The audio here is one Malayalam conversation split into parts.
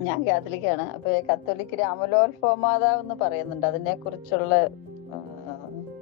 ഞാൻ കാത്തലിക്കാണ്. അപ്പൊ കത്തോലിക്കര് അമലോത്ഭവ മാതാവ് എന്ന് പറയുന്നുണ്ട്. അതിനെ കുറിച്ചുള്ള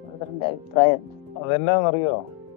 ബ്രദറിന്റെ അഭിപ്രായം എന്താ? അതെന്നാന്നറിയോ?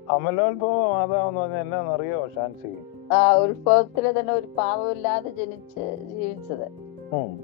അമലോത്ഭവ മാതാവ് എന്ന് പറഞ്ഞാൽ എന്നാന്നറിയോ ഷാൻസി? ആ ഉത്ഭവത്തില് തന്നെ ഒരു പാവമില്ലാതെ ജനിച്ച് ജീവിച്ചത്.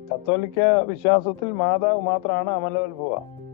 കത്തോലിക്ക വിശ്വാസത്തിൽ മാതാവ് മാത്രമാണ് അമലോത്ഭവ.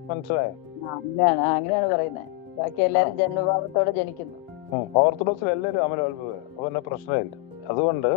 മനസ്സിലായോ? അങ്ങനെയാണ് പറയുന്നത്. ബാക്കി എല്ലാരും ജന്മഭാവത്തോടെ ജനിക്കുന്നു. ഓർത്തഡോക്സിൽ എല്ലാവരും അമലോത്ഭവ, പിന്നെ പ്രശ്നമില്ല. അതുകൊണ്ട്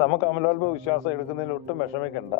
നമുക്ക് അമലോത്ഭവ വിശ്വാസം എടുക്കുന്നതിൽ ഒട്ടും വിഷമിക്കണ്ട.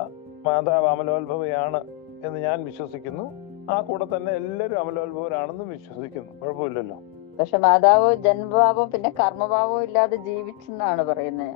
മാതാവ് അമലോത്ഭവയാണ് എന്ന് ഞാൻ വിശ്വസിക്കുന്നു. ആ കൂടെ തന്നെ എല്ലാവരും അമലോത്ഭവരാണെന്നും വിശ്വസിക്കുന്നു. കുഴപ്പമില്ലല്ലോ. പക്ഷെ മാതാവ് ജന്മഭാവം പിന്നെ കർമ്മഭാവവും ഇല്ലാതെ ജീവിച്ചെന്നാണ് പറയുന്നത്.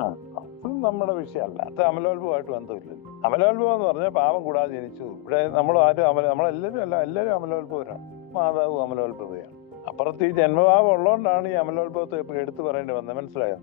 അത് നമ്മുടെ വിഷയമല്ല. അത് അമലോത്ഭവമായിട്ട് ബന്ധമില്ലല്ലോ. അമലോത്ഭവം എന്ന് പറഞ്ഞാൽ പാവം കൂടാതെ ജനിച്ചു. ഇവിടെ നമ്മൾ ആരും നമ്മളെല്ലാവരും എല്ലാവരും അമലോത്ഭവരാണ്. മാതാവ് അമലോത്ഭവയാണ്. അപ്പുറത്ത് ഈ ജന്മഭാവം ഉള്ളതുകൊണ്ടാണ് ഈ അമലോത്ഭവത്തെ എടുത്തു പറയേണ്ടി വന്നത്. മനസ്സിലായോ?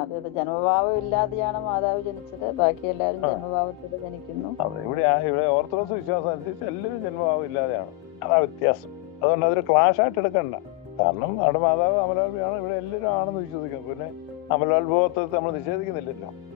അതെ, ജന്മഭാവം ഇല്ലാതെയാണ് മാതാവ് ജനിച്ചത്. ബാക്കി എല്ലാവരും ജന്മഭാവത്തോടെ ജനിക്കുന്നു. അതെ, ഇവിടെ ഓർത്തഡോക്സ് വിശ്വാസം അനുസരിച്ച് എല്ലാവരും ജന്മഭാവം ഇല്ലാതെയാണ്. അതാ വ്യത്യാസം. അതുകൊണ്ട് അതൊരു ക്ലാഷ് ആയിട്ട് എടുക്കണ്ട. കാരണം അവിടെ മാതാവ് അമലോത്ഭവമാണ്, ഇവിടെ എല്ലാവരും ആണെന്ന് വിശ്വസിക്കുന്നു. പിന്നെ അമലോത്ഭവത്തെ നമ്മൾ നിഷേധിക്കുന്നില്ലല്ലോ.